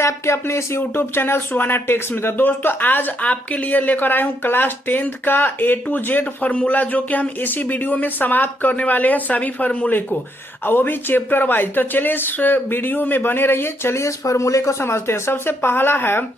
है आपके अपने इस YouTube चैनल सुहाना टेक्स में। तो दोस्तों आज आपके लिए लेकर आया हूँ क्लास 10th का A to Z फॉर्मूला, जो कि हम इसी वीडियो में समाप्त करने वाले हैं सभी फॉर्मूले को, और वो भी चैप्टर वाइज। तो चलिए इस वीडियो में बने रहिए। चलिए इस फॉर्मूले को समझते हैं। सबसे पहला है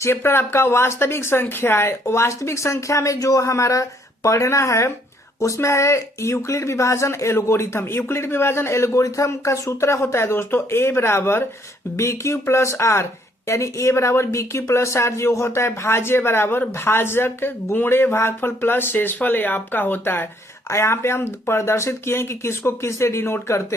चैप्टर आपका वास्तविक संख्या है। वास्तविक संख्या में जो हमारा पढ़ना है उसमें है यूक्लिड विभाजन एल्गोरिथम। यूक्लिड विभाजन एल्गोरिथम का सूत्र होता है दोस्तों ए बराबर बी क्यू प्लस आर, यानी ए बराबर बी क्यू प्लस आर जो होता है भाज्य बराबर भाजक गुणे भागफल प्लस शेषफल, ये आपका होता है। यहाँ पे हम प्रदर्शित किए हैं कि किसको किससे डिनोट करते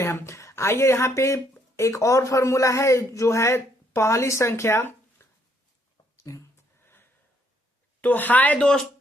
हैं। आइए यहाँ पे एक और फॉर्मूला है जो है पहली संख्या। तो हाय दोस्त,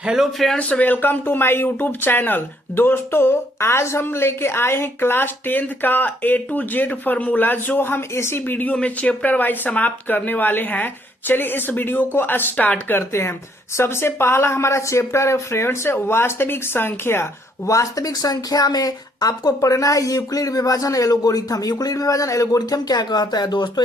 hello friends, welcome to my YouTube channel. दोस्तों आज हम लेके आए हैं क्लास 10th का A to Z फॉर्मूला, जो हम इसी वीडियो में चैप्टर वाइज समाप्त करने वाले हैं। चलिए इस वीडियो को स्टार्ट करते हैं। सबसे पहला हमारा चैप्टर है फ्रेंड्स वास्तविक संख्या। वास्तविक संख्या में आपको पढ़ना है यूक्लिड विभाजन एल्गोरिथम। यूक्लिड विभाजन एल्गोरिथम क्या कहता है दोस्तों,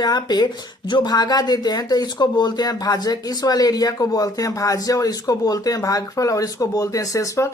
यहाँ पे जो भागा देते हैं तो इसको बोलते हैं भाजक, इस वाले एरिया को बोलते हैं भाज्य, और इसको बोलते हैं भागफल, और इसको बोलते हैं शेषफल।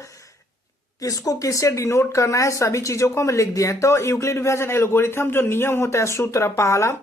किसको किससे डिनोट करना है सभी चीजों को हम लिख दिए हैं। तो यूक्लिड विभाजन एल्गोरिथम जो नियम होता है, सूत्र पहला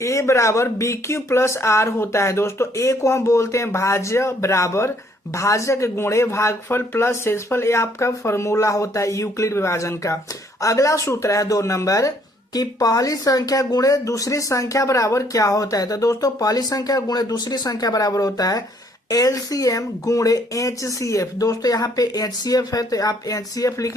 ए बराबर बी क्यू प्लस आर होता है दोस्तों। ए को हम बोलते हैं भाज्य बराबर भाजक गुणे भागफल प्लस शेषफल, ये आपका फॉर्मूला होता है यूक्लिड विभाजन का। अगला सूत्र है 2 नंबर कि पहली संख्या गुणे दूसरी संख्या बराबर क्या होता है। तो दोस्तों पहली संख्या गुणे दूसरी संख्या बराबर होता है एलसीएम गुणे एचसीएफ। दोस्तों यहाँ पे एचसीएफ है तो आप एचसीएफ लिख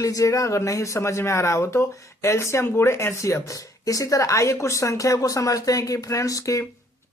लीजिएगा, अगर नहीं समझ में आ रहा हो तो एलसीएम गुणे एचसीएफ। इसी तरह आइए कुछ संख्या को समझते हैं कि फ्रेंड्स की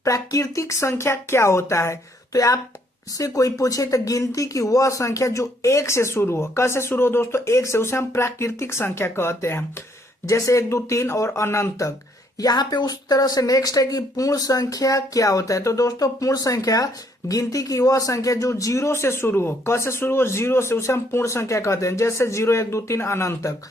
प्राकृतिक संख्या क्या होता है। तो आप से कोई पूछे तो गिनती की वह संख्या जो 1 से शुरू हो। कैसे शुरू हो दोस्तों, 1 से, उसे हम प्राकृतिक संख्या कहते हैं। जैसे 1 2 3 और अनंत तक। यहाँ पे उस तरह से नेक्स्ट है कि पूर्ण संख्या क्या होता है। तो दोस्तों पूर्ण संख्या गिनती की वह संख्या जो 0 से शुरू हो। कैसे शुरू हो, 0 से, उसे हम पूर्ण संख्या कहते हैं। जैसे 0 1 2 3 अनंत तक।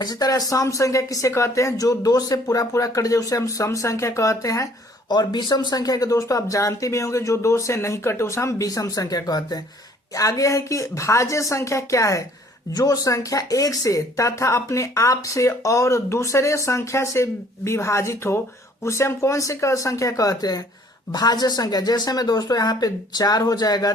इसी तरह सम संख्या किसे कहते हैं, जो 2 से पूरा कट जाए उसे हम सम संख्या कहते हैं। और विषम संख्या के दोस्तों आप जानते भी होंगे, जो 2 से नहीं कटे उसे हम विषम संख्या कहते हैं। आगे है कि भाज्य संख्या क्या है, जो संख्या 1 से तथा अपने आप से और दूसरे संख्या से विभाजित हो उसे हम कौन सी संख्या कहते हैं, भाज्य संख्या। जैसे में दोस्तों यहाँ पे 4 हो जाएगा,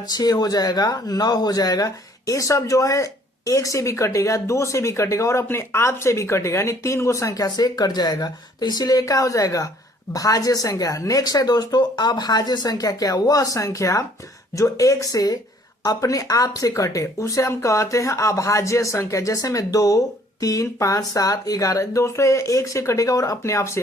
6 हो जाएगा, 9 हो जाएगा। ये सब जो है 1 से भी कटेगा, 2 से भी कटेगा और अपने आप से भी कटेगा, यानी 3 गो संख्या से कट जाएगा। तो इसीलिए क्या हो जाएगा, भाज्य संख्या। नेक्स्ट है दोस्तों अभाज्य संख्या। क्या, वह संख्या जो 1 से अपने आप से कटे उसे हम कहते हैं अभाज्य संख्या। जैसे में 2 3 5 7 11। दोस्तों ये 1 से कटेगा और अपने आप से,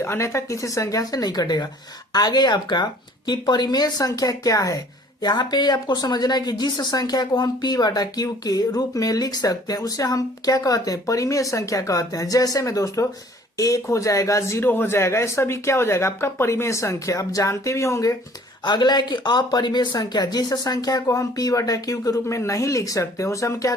अन्यथा किसी संख्या से नहीं कटेगा। आगे आपका कि परिमेय संख्या क्या है। यहाँ पे आपको समझना है कि जिस संख्या को हम P बटा Q के रूप में लिख सकते हैं उसे हम क्या कहते हैं, परिमेय संख्या कहते हैं। जैसे में दोस्तों 1 हो जाएगा, 0 हो जाएगा, ये सभी क्या हो जाएगा, आपका परिमेय संख्या। आप जानते भी होंगे। अगला है कि अपरिमेय संख्या, जिस संख्या को हम P बटा Q के रूप में नहीं लिख सकते उसे हम क्या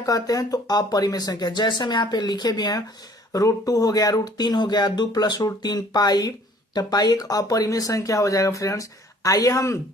कहते हैं, तो अपरिमेय संख्या। जैसे हम यहाँ पे लिखे भी हैं, √2 हो गया, √3 हो गया, 2 + √3 पाई। तो पाई एक अपरिमेय संख्या हो जाएगा फ्रेंड्स। आइए हम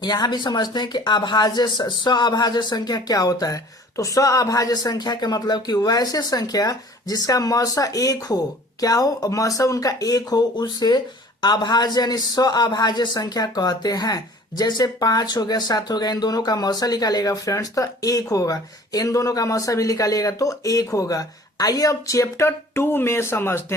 यहाँ भी समझते हैं कि अभाज्य अभाज्य संख्या क्या होता है। तो अभाज्य संख्या के मतलब कि वैसे संख्या जिसका मौसा 1 हो, क्या हो, मौसा उनका 1 हो, उससे अभाज्य यानी अभाज्य संख्या कहते हैं। जैसे 5 हो गया, 7 हो गया, इन दोनों का मौसा निकालेगा फ्रेंड्स तो 1 होगा। इन दोनों का मौसा भी निकालेगा तो 1 होगा। आइए अब चैप्टर 2 में समझते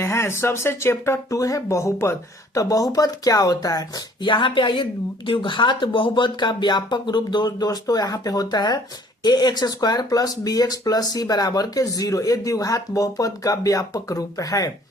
हैं। सबसे चैप्टर 2 है बहुपद। तो बहुपद क्या होता है, यहाँ पे आइए द्विघात बहुपद का व्यापक रूप दोस्तों यहाँ पे होता है ax² + bx + c बराबर के 0। ये द्विघात बहुपद का व्यापक रूप है।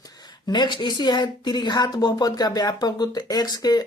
नेक्स्ट इसी है त्रिघात बहुपद का व्यापक रूप x के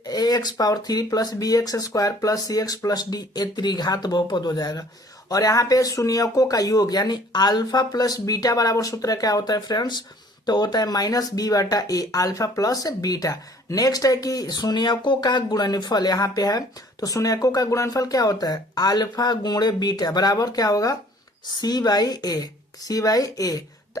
ax³ + bx² + cx + d। ये त्रिघात बहुपद हो जाएगा। और यहाँ पे शून्यकों का योग यानी अल्फा + बीटा बराबर सूत्र क्या होता है फ्रेंड्स, तो होता है -b बटा a, अल्फा + बीटा। नेक्स्ट है कि शून्यकों का गुणनफल यहाँ पे है। तो शून्यकों का गुणनफल क्या होता है, अल्फा गुणे बीटा बराबर क्या होगा, c/a। तो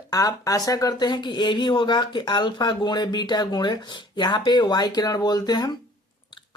आप आशा करते हैं कि ये भी होगा कि अल्फा गुणे बीटा गुणे यहाँ पे वाई किरण बोलते हैं,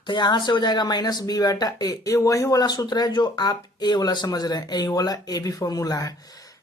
तो यहां से हो जाएगा माइनस बी बेटा ए। ये वही वाला सूत्र है जो आप ए वाला समझ रहे हैं, यही वाला ए भी फॉर्मूला है।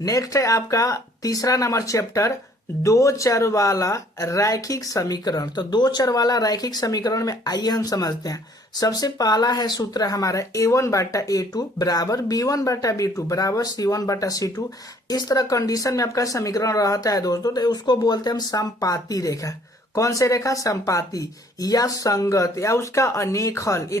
नेक्स्ट है आपका तीसरा नंबर चैप्टर, दो चर वाला रैखिक समीकरण। तो दो चर वाला रैखिक समीकरण में आइए हम समझते हैं। सबसे पहला है सूत्र हमारा a1 बटा a2 बराबर b1 बटा b2 बराबर c1 बटा c2। इस तरह कंडीशन में आपका समीकरण रहता है दोस्तों, तो उसको बोलते हैं हम समपाती रेखा। कौन से रेखा? समपाती या संगत या उसका अनेक हल, ये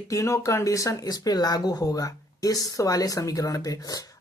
तीनों कंडीशन इस पे लागू होगा इस वाले समीकरण पे।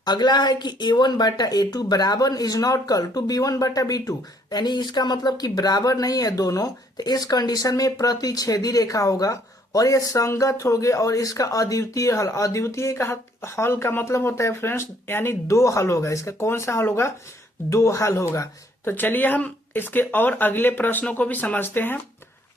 अगला है कि a1 बटा a2 बराबर इज नॉट कल टू b1 बटा b2, यानी इसका मतलब कि बराबर नहीं है दोनों, तो इस कंडीशन में प्रतिच्छेदी रेखा होगा और ये संगत हो गए और इसका अद्वितीय हल। अद्वितीय का हल का मतलब होता है फ्रेंड्स, यानी दो हल होगा इसका। कौन सा हल होगा? दो हल होगा। तो चलिए हम इसके और अगले प्रश्नों को भी समझते हैं।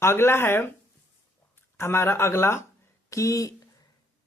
अगला है हमारा अगला कि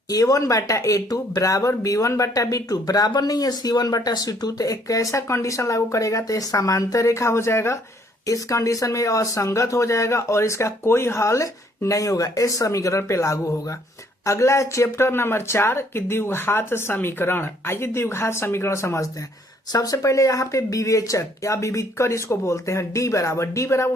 a1 बटा a2 बराबर b1 बटा b2 बराबर नहीं है c1 बटा c2, तो एक कैसा कंडीशन लागू करेगा? तो ये समांतर रेखा हो जाएगा। इस कंडीशन में असंगत हो जाएगा और इसका कोई हल नहीं होगा, इस समीकरण पे लागू होगा। अगला है चैप्टर नंबर 4 कि द्विघात समीकरण। आइए द्विघात समीकरण समझते हैं। सबसे पहले यहाँ पे विवेचक या विविधकर इसको बोलते हैं। डी बराबर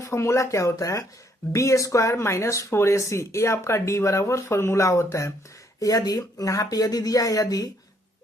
फॉर्मूला क्या होता है? बी स्क्वायर माइनस 4ac, ये आपका डी बराबर फॉर्मूला होता है। यदि यहाँ पे यदि दिया है, यदि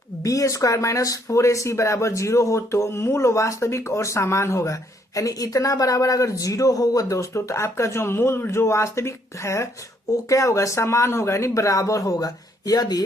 बी स्क्वायर माइनस 4ac बराबर 0 हो तो मूल वास्तविक और समान होगा। यानी इतना बराबर अगर 0 होगा दोस्तों, तो आपका जो मूल जो वास्तविक है वो क्या होगा? समान होगा, यानी बराबर होगा। यदि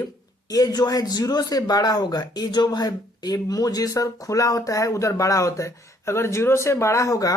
ये जो है 0 से बड़ा होगा, ये जो है ये मुंह जिसर खुला होता है उधर बड़ा होता है, अगर 0 से बड़ा होगा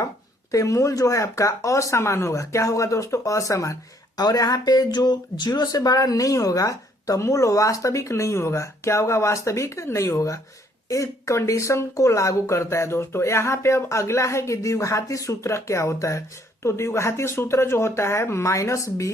तो ये मूल जो है आपका असमान होगा। क्या होगा दोस्तों? असमान। और यहाँ पे जो 0 से बड़ा नहीं होगा तो मूल वास्तविक नहीं होगा। क्या होगा? वास्तविक नहीं होगा। इस कंडीशन को लागू करता है दोस्तों। यहाँ पे अब अगला है कि द्विघाती सूत्र क्या होता है। तो द्विघाती सूत्र जो होता है minus B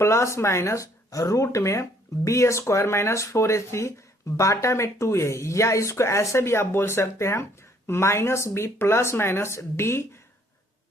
plus minus root में बी स्क्वायर माइनस 4ac बाटा में 2a, या इसको ऐसे भी आप बोल सकते हैं minus B plus minus d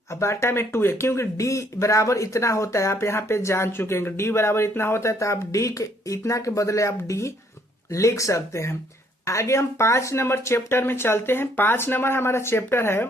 बाटा में 2a, क्योंकि d बराबर इतना होता है, आप यहाँ पे जान चुके हैं d बराबर इतना होता है, तो आप d के इतना के बदले आप d लिख सकते हैं। आगे हम 5 नंबर चैप्टर में चलते हैं। 5 नंबर हमारा चैप्टर है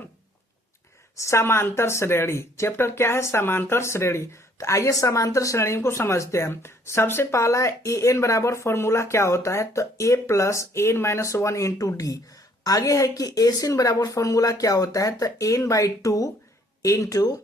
समांतर श्रेणी। चैप्टर क्या है? समांतर श्रेणी। तो आइए समांतर श्रेणी को समझते हैं। सबसे पहला ए एन बराबर फॉर्मूला क्या होता है? तो a plus N minus 1 into D. आगे है कि एसिन बराबर फॉर्मूला क्या होता है? तो n बाई 2 इंटू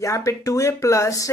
यहाँ पे 2a plus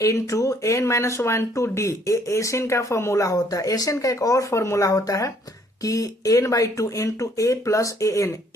into n minus 1 to d. S n का फॉर्मूला होता है। एसिन का एक और फॉर्मूला होता है कि n by 2 into A plus A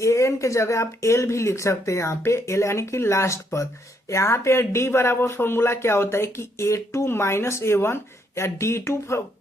N के जगह आप l भी लिख सकते हैं यहाँ पे, l यानी कि लास्ट पद। यहाँ पे d बराबर फॉर्मूला क्या होता है कि a2 माइनस a1, या d2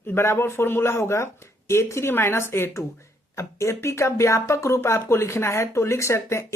बराबर फॉर्मूला होगा a3 माइनस a2। अब AP का व्यापक रूप आपको लिखना है तो लिख सकते हैं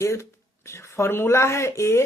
ए फॉर्मूला है a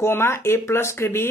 कोमा a प्लस के d,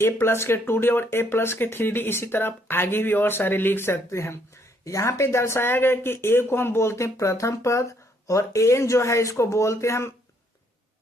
a प्लस के 2d और a प्लस के 3d। इसी तरह आप आगे भी और सारे लिख सकते हैं। यहाँ पे दर्शाया गया कि a को हम बोलते हैं प्रथम पद और an जो है इसको बोलते हैं हम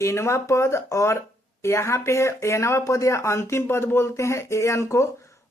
nवा पद, और यहाँ पे है nवा पद या अंतिम पद बोलते हैं an को,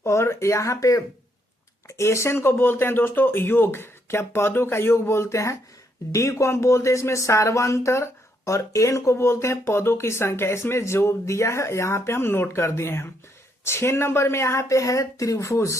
और यहाँ पे एसन को बोलते हैं दोस्तों योग, क्या पदों का योग बोलते हैं। डी को हम बोलते हैं इसमें सार्वंतर, और एन को बोलते हैं पदों की संख्या। इसमें जो दिया है यहाँ पे हम नोट कर दिए हैं। 6 नंबर में यहाँ पे है त्रिभुज।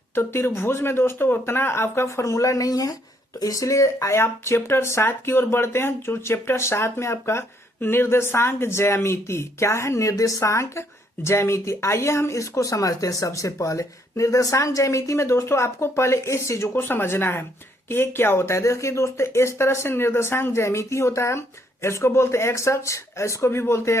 तो त्रिभुज में दोस्तों उतना आपका फॉर्मूला नहीं है, तो इसलिए आप चैप्टर 7 की ओर बढ़ते हैं। जो चैप्टर 7 में आपका निर्देशांक ज्यामिति क्या है? निर्देशांक ज्यामिति। आइए हम इसको समझते हैं। सबसे पहले निर्देशांक ज्यामिति में दोस्तों आपको पहले इस चीजों को समझना है कि ये क्या होता है। देखिए दोस्तों, इस तरह से निर्देशांक ज्यामिति होता है। इसको बोलते हैं एक्स अक्ष, इसको भी बोलते हैं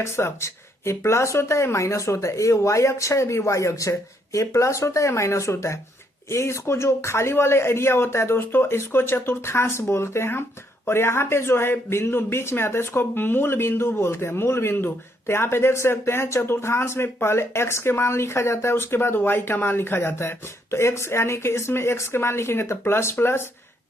एक्स अक्ष। ये प्लस होता है, माइनस होता है। ये वाई अक्ष है, ये वाई अक्ष है। ये प्लस होता है, माइनस होता है। ये इसको जो खाली वाले एरिया होता है दोस्तों, इसको चतुर्थांश बोलते हैं हम। और यहाँ पे जो है बिंदु बीच में आता है, इसको मूल बिंदु बोलते हैं, मूल बिंदु। तो यहाँ पे देख सकते हैं चतुर्थांश में पहले x के मान लिखा जाता है, उसके बाद y का मान लिखा जाता है। तो x यानी कि इसमें x के मान लिखेंगे तो प्लस प्लस,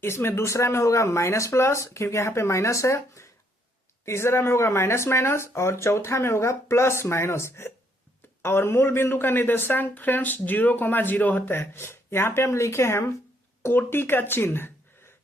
इसमें दूसरा में होगा माइनस प्लस, क्योंकि यहाँ पे माइनस है। तीसरा में होगा माइनस माइनस और चौथा में होगा प्लस माइनस। और मूल बिंदु का निर्देशांक फ्रेंड्स 0,0 होता है। यहाँ पे हम लिखे हैं कोटि का चिन्ह।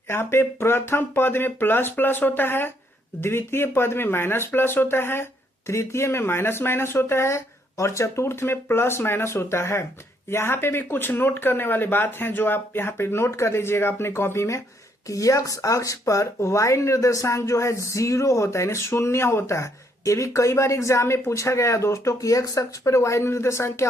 यहाँ पे प्रथम पद में प्लस प्लस होता है, द्वितीय पद में माइनस प्लस होता है, तृतीय में माइनस माइनस होता है और चतुर्थ में प्लस माइनस होता है। यहाँ पे भी कुछ नोट करने वाली बात है जो आप यहाँ पे नोट कर लीजिएगा अपनी कॉपी में कि एक्स अक्ष पर वाई निर्देशांक जो है 0 होता है, यानी शून्य होता है। ये भी कई बार एग्जाम में पूछा गया है दोस्तों कि एक्स अक्ष पर वाई निर्देशांक क्या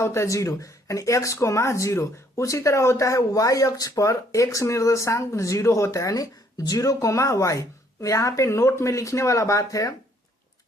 होता है 0, यानी x, 0। उसी तरह होता है y अक्ष पर x निर्देशांक 0 होता है, यानी 0,y। यहाँ पे नोट में लिखने वाला बात है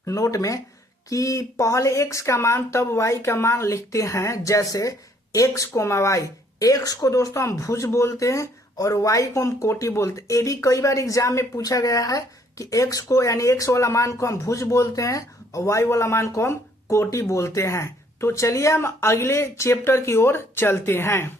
नोट में कि पहले x का मान तब y का मान लिखते हैं, जैसे x, y। x को दोस्तों हम भुज बोलते हैं और y को हम कोटि बोलते हैं। ये भी कई बार एग्जाम में पूछा गया है कि x को यानी x वाला मान को हम भुज बोलते हैं और y वाला मान को हम कोटि बोलते हैं। तो चलिए हम अगले चैप्टर की ओर चलते हैं।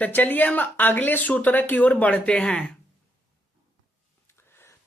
तो चलिए हम अगले सूत्र की ओर बढ़ते हैं।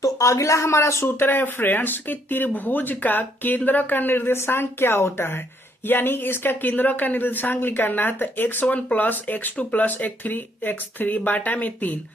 तो अगला हमारा सूत्र है फ्रेंड्स कि त्रिभुज का केंद्र का निर्देशांक क्या होता है, यानी इसका केंद्र का निर्देशांक निकालना है। तो x1 plus x2 plus x3 बाटा में 3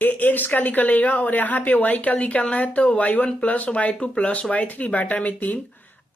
ये x का निकलेगा और यहाँ पे y का निकालना है। तो y1 plus y2 plus y3 बाटा में 3।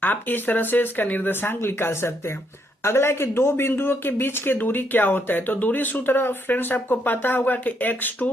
आप इस तरह से इसका निर्देशांक निकाल सकते हैं। अगला है कि दो बिंदुओं के बीच की दूरी क्या होता है। तो दूरी सूत्र फ्रेंड्स आपको पता होगा कि x2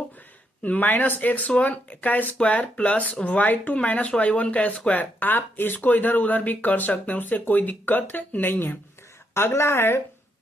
माइनस x1 का square plus y2 minus y1 का स्क्वायर। आप इसको इधर उधर भी कर सकते हैं, उससे कोई दिक्कत नहीं है। अगला है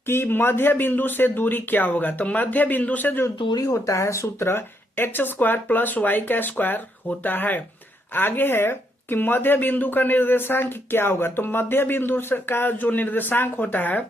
कि मध्य बिंदु से दूरी क्या होगा। तो मध्य बिंदु से जो दूरी होता है सूत्र x स्क्वायर प्लस y का स्क्वायर होता है। आगे है कि मध्य बिंदु का निर्देशांक क्या होगा। तो मध्य बिंदु का जो निर्देशांक होता है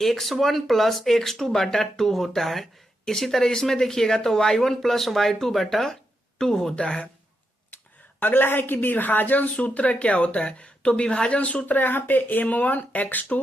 x1 प्लस x2 बटा 2 होता है। इसी तरह इसमें देखिएगा तो y1 प्लस y2 बटा 2 होता है। अगला है कि विभाजन सूत्र क्या होता है। तो विभाजन सूत्र यहाँ पे m1 x2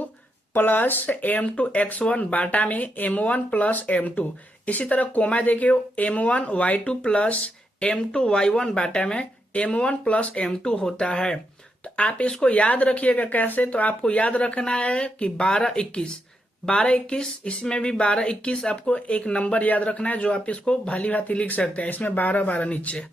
plus m2 x1 बाटा में m1 प्लस m2। इसी तरह कोमा देखिए m1 y2 plus m2 y1 बाटा में m1 प्लस m2 होता है। तो आप इसको याद रखिएगा कैसे। तो आपको याद रखना है कि 12 21 इसमें भी 12 21 आपको एक नंबर याद रखना है जो आप इसको भली भांति लिख सकते हैं। इसमें 12 12 नीचे।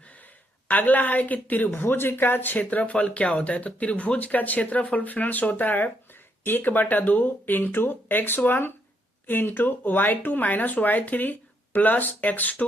अगला है कि त्रिभुज का क्षेत्रफल क्या होता है। तो त्रिभुज का क्षेत्रफल फ्रेंड्स होता है 1/2 into x1 into y2 minus y3 plus x2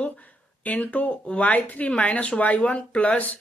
into y3 minus y1 plus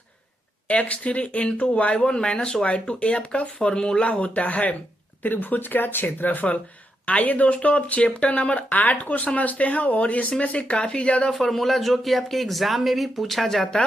x3 into y1 minus y2। ये आपका फॉर्मूला होता है त्रिभुज का क्षेत्रफल। आइए दोस्तों अब चैप्टर नंबर 8 को समझते हैं और इसमें से काफी ज्यादा फॉर्मूला जो कि आपके एग्जाम में भी पूछा जाता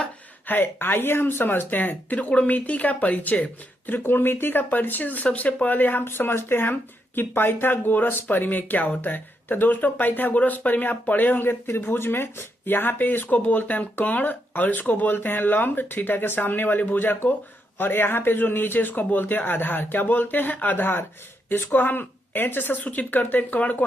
है। आइए हम समझते हैं त्रिकोणमिति का परिचय। त्रिकोणमिति का परिचय सबसे पहले हम समझते हैं कि पाइथागोरस प्रमेय क्या होता है। तो दोस्तों पाइथागोरस प्रमेय आप पढ़े होंगे त्रिभुज में। यहाँ पे इसको बोलते हैं कर्ण और इसको बोलते हैं लंब, थीटा के सामने वाली भुजा को। और यहाँ पे जो नीचे इसको बोलते हैं आधार। क्या बोलते हैं? आधार। इसको हम एच से सूचित करते हैं कर्ण को,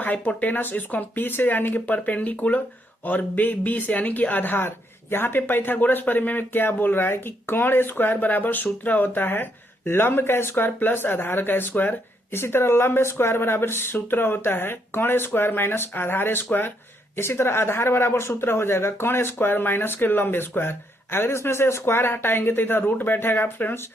हाइपोटेनस। इसको हम पी से यानी कि परपेंडिकुलर और बी से यानी कि आधार। यहाँ पे पाइथागोरस प्रमेय में क्या बोल रहा है कि कर्ण स्क्वायर बराबर सूत्र होता है लंब का स्क्वायर प्लस आधार का स्क्वायर। इसी तरह लंब स्क्वायर बराबर सूत्र होता है कर्ण स्क्वायर माइनस आधार स्क्वायर। इसी तरह आधार बराबर सूत्र हो जाएगा कर्ण स्क्वायर माइनस के लंब स्क्वायर। अगर इसमें से स्क्वायर हटाएंगे तो इधर रूट बैठेगा फ्रेंड्स।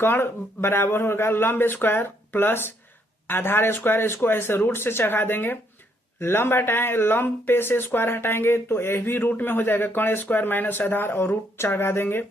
कर्ण बराबर होगा लंब स्क्वायर प्लस आधार स्क्वायर। इसको ऐसे रूट से चढ़ा देंगे। लंब हटाएं, लंब पे से स्क्वायर हटाएंगे तो यह भी रूट में हो जाएगा कर्ण स्क्वायर माइनस आधार और रूट चढ़ा देंगे।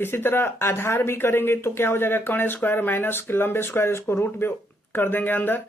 इसी तरह आधार भी करेंगे तो क्या हो जाएगा कर्ण स्क्वायर माइनस लंब स्क्वायर। इसको रूट भी कर देंगे अंदर।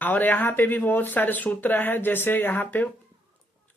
और यहाँ पे भी बहुत सारे सूत्र है, जैसे यहाँ पे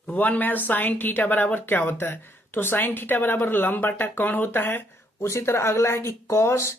1 में साइन थीटा बराबर क्या होता है। तो साइन थीटा बराबर लंब बटा कर्ण होता है। उसी तरह अगला है कि कॉस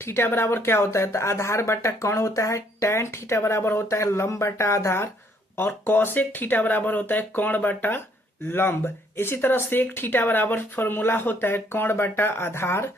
थीटा बराबर क्या होता है। तो आधार बटा कर्ण होता है। टैन थीटा बराबर होता है लंब बटा आधार और कॉसेक थीटा बराबर होता है कर्ण बटा लंब। इसी तरह सेक थीटा बराबर फॉर्मूला होता है कर्ण बटा आधार।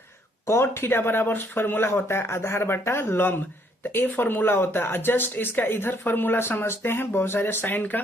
कॉट थीटा बराबर फॉर्मूला होता है आधार बटा लंब। तो ये फॉर्मूला होता है। जस्ट इसका इधर फॉर्मूला समझते हैं बहुत सारे साइन का।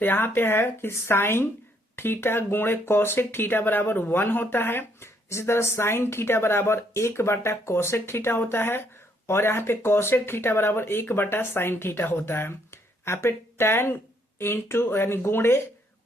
तो यहाँ पे है कि साइन थीटा गुणे कॉसेक थीटा बराबर 1 होता है। इसी तरह साइन थीटा बराबर 1/कोसेक थीटा होता है और यहाँ पे कॉसेक थीटा बराबर 1/साइन थीटा होता है। यहाँ पे tan इंटू यानी गुणे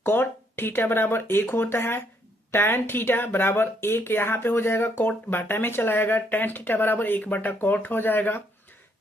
कॉट थीटा बराबर 1 होता है। tan थीटा बराबर 1 यहाँ पे हो जाएगा, कॉट बाटा में चला जाएगा, tan थीटा बराबर 1/कॉट हो जाएगा।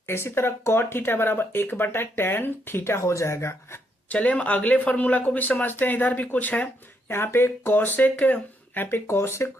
इसी तरह कॉट थीटा बराबर 1/tan थीटा हो जाएगा। चलिए हम अगले फॉर्मूला को भी समझते हैं। इधर भी कुछ है, यहाँ पे कॉसेक, यहाँ पे कॉसेक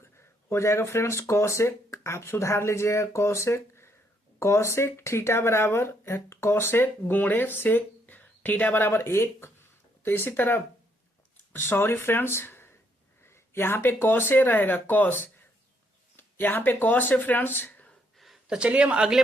हो जाएगा फ्रेंड्स, कॉसेक आप सुधार लीजिएगा, कॉसेक थीटा बराबर कॉसेक गुणे सेक थीटा बराबर 1। तो इसी तरह सॉरी फ्रेंड्स, यहाँ पे कॉसे रहेगा, कॉस, यहाँ पे कॉस है फ्रेंड्स। तो चलिए हम अगले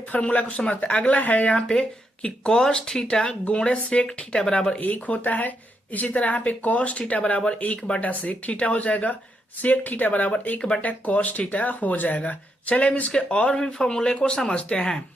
फॉर्मूला को समझते हैं। अगला है यहाँ पे कि कॉस थीटा गुणे सेक थीटा बराबर 1 होता है। इसी तरह यहाँ पे कॉस थीटा बराबर 1/सेक थीटा हो जाएगा, सेक थीटा बराबर 1/कॉस थीटा हो जाएगा। चलिए हम इसके और भी फॉर्मूले को समझते हैं।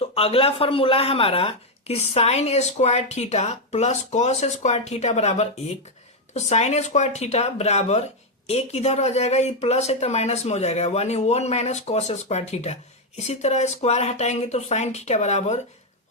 तो अगला फॉर्मूला है हमारा कि sine square theta plus cos square theta बराबर 1। तो साइन स्क्वायर थीटा बराबर 1 इधर आ जाएगा, ये प्लस है तो माइनस में हो जाएगा, यानी 1 माइनस कॉस स्क्वायर थीटा। इसी तरह स्क्वायर हटाएंगे तो साइन थीटा बराबर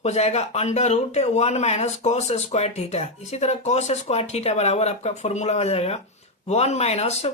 हो जाएगा √1 माइनस कॉस स्क्वायर थीटा। इसी तरह कॉस स्क्वायर थीटा बराबर आपका फॉर्मूला हो जाएगा 1 माइनस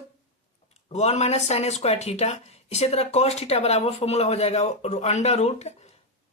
साइन स्क्वायर थीटा। इसी तरह कॉस थीटा बराबर फॉर्मूला हो जाएगा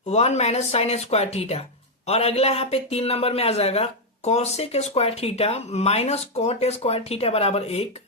√1 माइनस साइन स्क्वायर थीटा। और अगला यहाँ पे 3 नंबर में आ जाएगा cosec square theta minus cot square theta बराबर 1।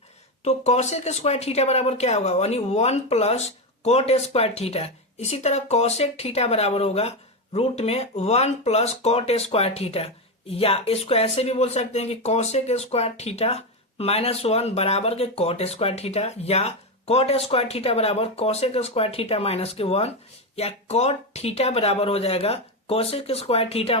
तो कॉसेक स्क्वायर थीटा बराबर क्या होगा, यानी 1 प्लस कॉट स्क्वायर थीटा। इसी तरह कॉसेक थीटा बराबर होगा रूट में 1 प्लस कॉट स्क्वायर थीटा, या इसको ऐसे भी बोल सकते हैं कि कॉसेक स्क्वायर थीटा -1 बराबर के कॉट स्क्वायर थीटा, या कॉट स्क्वायर थीटा बराबर कॉसेक स्क्वायर थीटा -1, या कॉट थीटा बराबर हो जाएगा कॉसेक स्क्वायर थीटा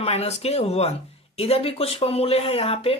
-1। इधर भी कुछ फॉर्मूले हैं। यहाँ पे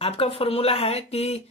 आपका फॉर्मूला है कि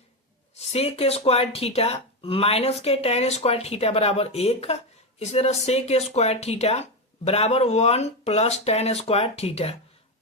सेक स्क्वायर थीटा माइनस के tan स्क्वायर थीटा बराबर 1। इसी तरह सेक स्क्वायर थीटा बराबर 1 प्लस tan स्क्वायर थीटा।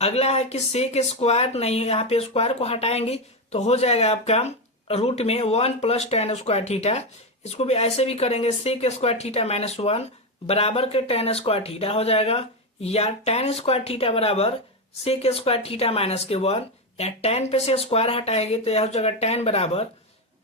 अगला है कि सेक स्क्वायर नहीं, यहाँ पे स्क्वायर को हटाएंगे तो हो जाएगा आपका रूट में 1 प्लस tan स्क्वायर थीटा। इसको भी ऐसे भी करेंगे, सेक स्क्वायर थीटा -1 बराबर के tan स्क्वायर थीटा हो जाएगा, या tan स्क्वायर थीटा बराबर सेक स्क्वायर थीटा -1, या tan पे से स्क्वायर हटाएंगे तो यह हो जाएगा tan बराबर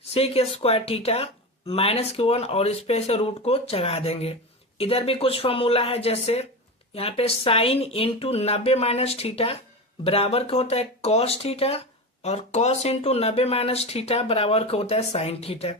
सेक स्क्वायर थीटा -1 और इस पे से रूट को चढ़ा देंगे। इधर भी कुछ फॉर्मूला है, जैसे यहाँ पे साइन इंटू 90 माइनस थीटा बराबर का होता है कॉस थीटा, और कॉस इंटू 90 माइनस थीटा बराबर का होता है साइन थीटा।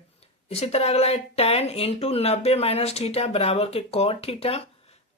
इसी तरह अगला है tan इंटू 90 माइनस थीटा बराबर के कॉट थीटा,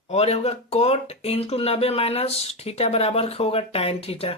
और होगा कॉट इंटू 90 माइनस थीटा बराबर का होगा tan थीटा।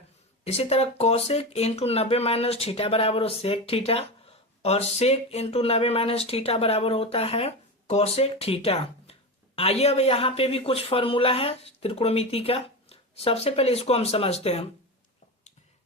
इसी तरह कॉसेक इंटू 90 माइनस थीटा बराबर हो सेक थीटा, और सेक इंटू 90 माइनस थीटा बराबर होता है कॉसेक थीटा। आइए अब यहाँ पे भी कुछ फॉर्मूला है त्रिकोणमिति का। सबसे पहले इसको हम समझते हैं।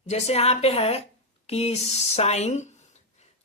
जैसे यहाँ पे है कि साइन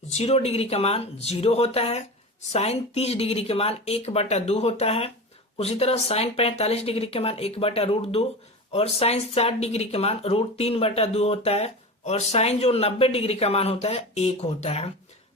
0 डिग्री का मान 0 होता है, साइन 30 डिग्री के मान 1/2 होता है। उसी तरह साइन 45 डिग्री के मान 1/√2, और साइन 60 डिग्री के मान √3/2 होता है, और साइन जो 90 डिग्री का मान होता है 1 होता है।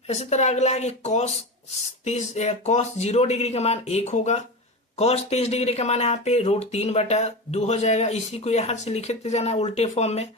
इसी तरह अगला है कि कॉस 0 डिग्री का मान 1 होगा, कॉस 30 डिग्री का मान यहाँ पे √3/2 हो जाएगा। इसी को यहाँ से लिखते जाना उल्टे फॉर्म में,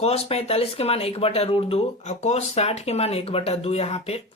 कॉस 45 के मान 1/√2 और कॉस 60 के मान 1/2 यहाँ पे,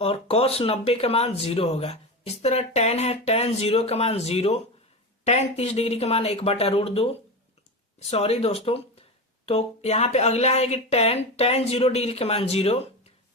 और कॉस 90 का मान 0 होगा। इस तरह tan है, tan 0 का मान 0, tan 30 डिग्री का मान 1/√2, सॉरी दोस्तों। तो यहाँ पे अगला है कि tan 0 डिग्री के मान 0,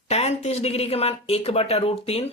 tan 30 डिग्री के मान 1/√3,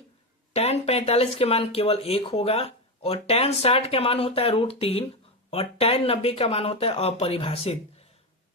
tan 45 के मान केवल 1 होगा, और tan 60 का मान होता है √3, और tan 90 का मान होता है अपरिभाषित।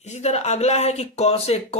इसी तरह अगला है कि कॉसेक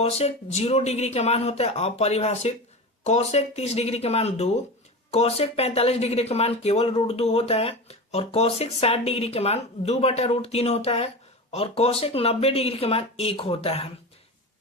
0 डिग्री का मान होता है अपरिभाषित, कॉसेक 30 डिग्री का मान 2, कॉसेक 45 डिग्री का मान केवल √2 होता है, और कॉसेक 60 डिग्री का मान 2/√3 होता है, और कॉसेक 90 डिग्री का मान 1 होता है।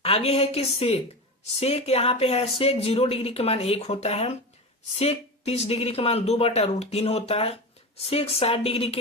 आगे है कि सेक यहाँ पे है, सेक 0 डिग्री का मान 1 होता है, सेक 30 डिग्री का मान 2/√3 होता है, सेक 60 डिग्री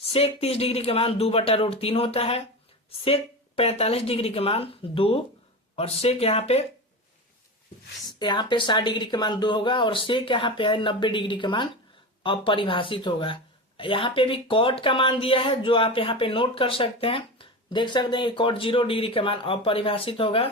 सेक 30 डिग्री का मान 2/√3 होता है, सेक 45 डिग्री के मान 2 और सेक यहाँ पे 60 डिग्री के मान 2 होगा और सेक यहाँ पे है 90 डिग्री के मान अपरिभाषित होगा। यहाँ पे भी कॉट का मान दिया है जो आप यहाँ पे नोट कर सकते हैं, देख सकते हैं कॉट 0 डिग्री का मान अपरिभाषित होगा,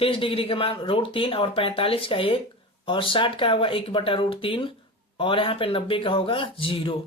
30 डिग्री का मान √3 और 45 का 1 और 60 का होगा 1/√3 और यहाँ पे 90 का होगा 0।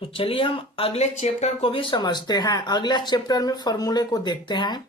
तो चलिए हम अगले चैप्टर को भी समझते हैं। अगला चैप्टर में फॉर्मूले को देखते हैं।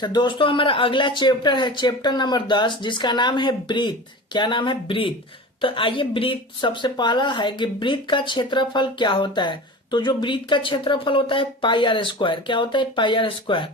तो दोस्तों हमारा अगला चैप्टर है चैप्टर नंबर 10 जिसका नाम है ब्रीथ। क्या नाम है? ब्रीथ। तो आइए ब्रीथ सबसे पहला है कि ब्रीथ का क्षेत्रफल क्या होता है। तो जो ब्रीथ का क्षेत्रफल होता है πr²। क्या होता है? πr²।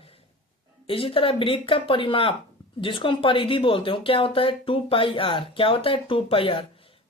इसी तरह ब्रीथ का परिमाप जिसको हम परिधि बोलते हैं क्या होता है? 2πr। क्या होता है? 2πr।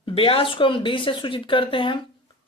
व्यास को हम d से सूचित करते हैं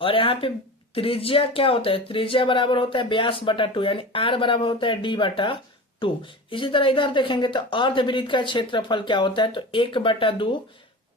और यहाँ पे त्रिज्या क्या होता है? त्रिज्या बराबर होता है व्यास बटा 2 यानी r बराबर होता है d/2। इसी तरह इधर देखेंगे तो अर्धवृत्त का क्षेत्रफल क्या होता है? तो 1/2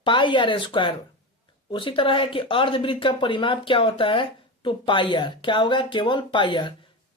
πr²। उसी तरह है कि अर्धवृत्त का परिमाप क्या होता है? तो πr। क्या होगा? केवल πr।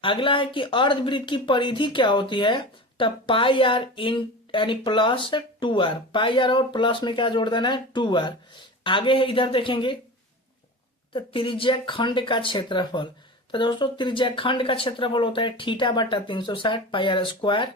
अगला है कि अर्धवृत्त की परिधि क्या होती है? तब πr यानी प्लस 2r। πr और प्लस में क्या जोड़ देना है? 2r। आगे है इधर देखेंगे तो त्रिज्या खंड का क्षेत्रफल। तो दोस्तों त्रिज्या खंड का क्षेत्रफल होता है θ/360 πr²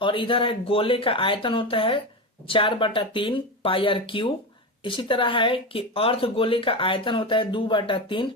और इधर है गोले का आयतन होता है 4/3 πr³। इसी तरह है कि अर्ध गोले का आयतन होता है 2/3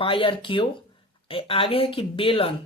πr³। आगे है कि बेलन,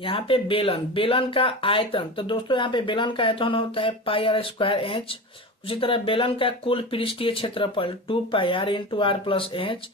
यहाँ पे बेलन का आयतन। तो दोस्तों यहाँ पे बेलन का आयतन होता है πr²h। उसी तरह बेलन का कुल पृष्ठीय क्षेत्रफल 2πr × r + h।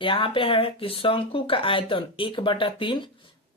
यहाँ पे है कि शंकु का आयतन 1/3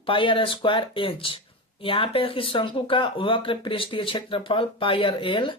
πr²h। यहाँ पे है कि शंकु का वक्र पृष्ठीय क्षेत्रफल πrl।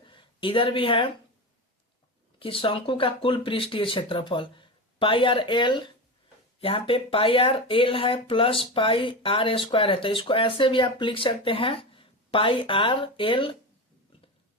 इधर भी है कि शंकु का कुल पृष्ठीय क्षेत्रफल πrl। यहाँ पे πrl है प्लस πr² है, तो इसको ऐसे भी आप लिख सकते हैं πrl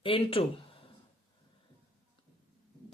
×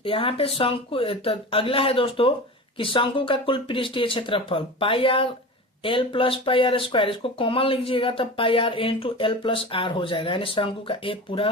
यहाँ पे शंकु। तो अगला है दोस्तों कि शंकु का कुल पृष्ठीय क्षेत्रफल πrl प्लस πr²। इसको कॉमन लीजिएगा तो πr × l + r हो जाएगा यानी शंकु का एक पूरा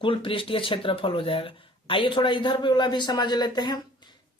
कुल पृष्ठीय क्षेत्रफल हो जाएगा। आइए थोड़ा इधर भी वाला भी समझ लेते हैं।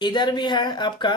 इधर भी है आपका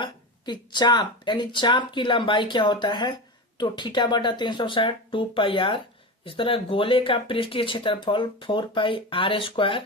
कि चाप यानी चाप की लंबाई क्या होता है? तो θ/360 2πr। इस तरह गोले का पृष्ठीय क्षेत्रफल 4πr²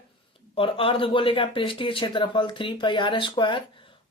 और अर्धगोले का पृष्ठीय क्षेत्रफल 3πr²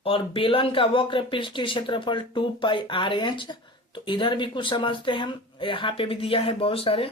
और बेलन का वक्र पृष्ठीय क्षेत्रफल 2πrh। तो इधर भी कुछ समझते हैं हम। यहाँ पे भी दिया है बहुत सारे।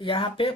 यहाँ पे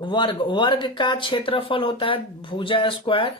वर्ग का क्षेत्रफल होता है भुजा²।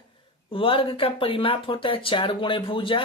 वर्ग का परिमाप होता है 4 गुणे भुजा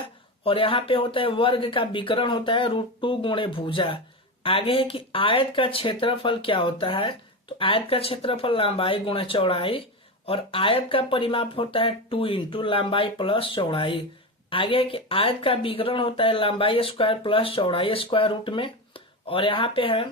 और यहाँ पे होता है वर्ग का विकर्ण होता है √2 गुणे भुजा। आगे है कि आयत का क्षेत्रफल क्या होता है? तो आयत का क्षेत्रफल लंबाई गुणे चौड़ाई और आयत का परिमाप होता है 2 × लंबाई प्लस चौड़ाई। आगे है कि आयत का विकर्ण होता है लंबाई² प्लस चौड़ाई² रूट में। और यहाँ पे है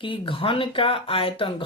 कि घन का आयतन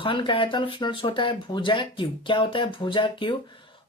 स्टूडेंट्स होता है भुजा∗। क्या होता है? भुजा∗।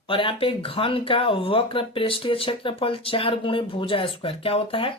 और यहाँ पे घन का वक्र पृष्ठीय क्षेत्रफल 4 गुणे भुजा²। क्या होता है?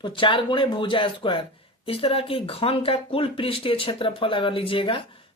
तो 4 गुणे भुजा²। इस तरह की घन का कुल पृष्ठीय क्षेत्रफल अगर लीजिएगा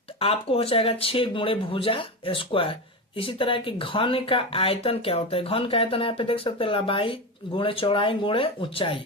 तो आपको हो जाएगा 6 गुणे भुजा²। इसी तरह की घन का आयतन क्या होता है? घन का आयतन यहाँ पे देख सकते हैं लंबाई गुणे चौड़ाई गुणे ऊंचाई।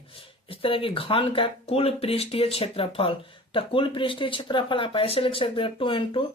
इस तरह की घन का कुल पृष्ठीय क्षेत्रफल। तो कुल पृष्ठीय क्षेत्रफल आप ऐसे लिख सकते हैं 2 ×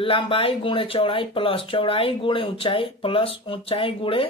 लंबाई गुणे चौड़ाई प्लस चौड़ाई गुणे ऊंचाई प्लस ऊंचाई गुणे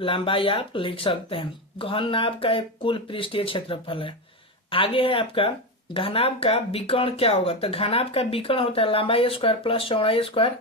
लंबाई आप लिख सकते हैं। घन आपका एक कुल पृष्ठीय क्षेत्रफल है। आगे है आपका घनाभ का विकर्ण क्या होगा? तो घनाभ का विकर्ण होता है लंबाई² प्लस चौड़ाई²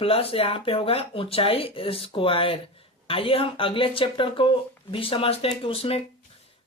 प्लस यहाँ पे होगा ऊंचाई²। आइए हम अगले चैप्टर को भी समझते हैं कि उसमें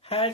है।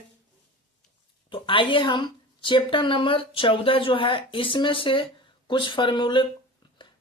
तो आइए हम चैप्टर नंबर 14 जो है इसमें से कुछ फॉर्मूले।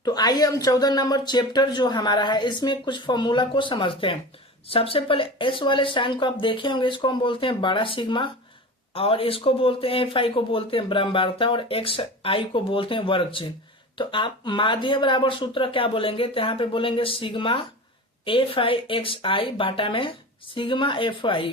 तो आइए हम 14 नंबर चैप्टर जो हमारा है इसमें कुछ फॉर्मूला को समझते हैं। सबसे पहले एस वाले साइन को आप देखे होंगे, इसको हम बोलते हैं बड़ा सिग्मा और इसको बोलते हैं Fi को बोलते हैं ब्रह्मांडता और Xi को बोलते हैं वर्ग चिन्ह। तो आप माध्य बराबर सूत्र क्या बोलेंगे? तो यहाँ पे बोलेंगे सिग्मा Fi xi बाटा में सिग्मा Fi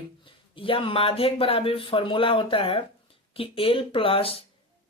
या माध्यक बराबर फॉर्मूला होता है कि L प्लस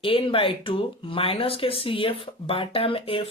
n/2 माइनस के CF बाटा में F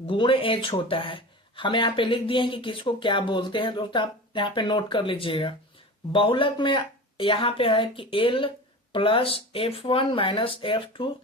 गुणे H होता है। हम यहाँ पे लिख दिए हैं कि किसको क्या बोलते हैं दोस्तों, आप यहाँ पे नोट कर लीजिएगा। बहुलक में यहाँ पे है कि L plus F1 minus F2।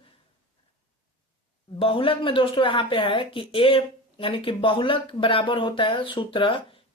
बहुलक में दोस्तों यहाँ पे है कि A यानी कि बहुलक बराबर होता है सूत्र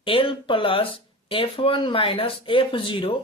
L plus F1 minus F0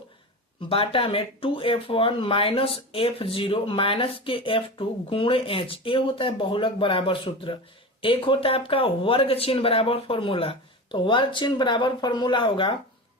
बाटा में 2F1 माइनस F0 माइनस के F2 गुणे H। ये होता है बहुलक बराबर सूत्र। एक होता है आपका वर्ग चिन्ह बराबर फॉर्मूला। तो वर्ग चिन्ह बराबर फॉर्मूला होगा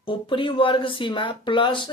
ऊपरी वर्ग सीमा प्लस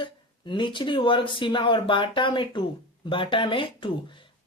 निचली वर्ग सीमा और बाटा में 2।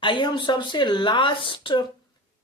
आइए हम सबसे लास्ट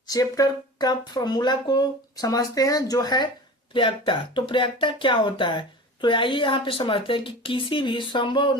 चैप्टर का फॉर्मूला को समझते हैं जो है प्रयोक्ता। तो प्रयोक्ता क्या होता है, तो आइए यहाँ पे समझते हैं कि किसी भी संभव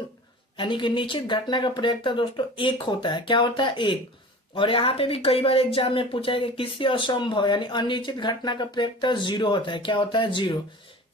यानी कि निश्चित घटना का प्रयोक्ता दोस्तों एक होता है। क्या होता है, एक। और यहाँ पे भी कई बार एग्जाम में पूछा है कि किसी असंभव यानी अनिश्चित घटना का प्रयोक्ता 0 होता है। क्या होता है, 0।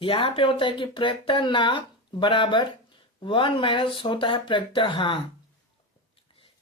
यहाँ पे होता है कि प्रयोक्ता ना बराबर 1 माइनस होता है प्रयोक्ता हाँ।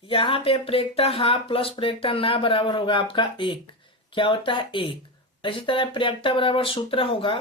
यहाँ पे प्रयोक्ता हाँ प्लस प्रयोक्ता ना बराबर होगा आपका 1। क्या होता है, 1। इसी तरह प्रयोक्ता बराबर सूत्र होगा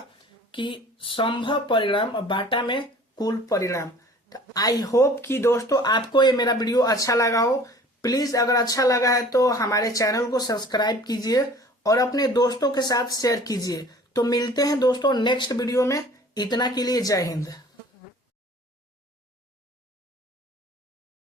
कि संभव परिणाम बाटा में कुल परिणाम। तो आई होप कि दोस्तों आपको ये मेरा वीडियो अच्छा लगा हो। प्लीज अगर अच्छा लगा है तो हमारे चैनल को सब्सक्राइब कीजिए और अपने दोस्तों के साथ शेयर कीजिए। तो मिलते हैं दोस्तों नेक्स्ट वीडियो में। इतना के लिए जय हिंद।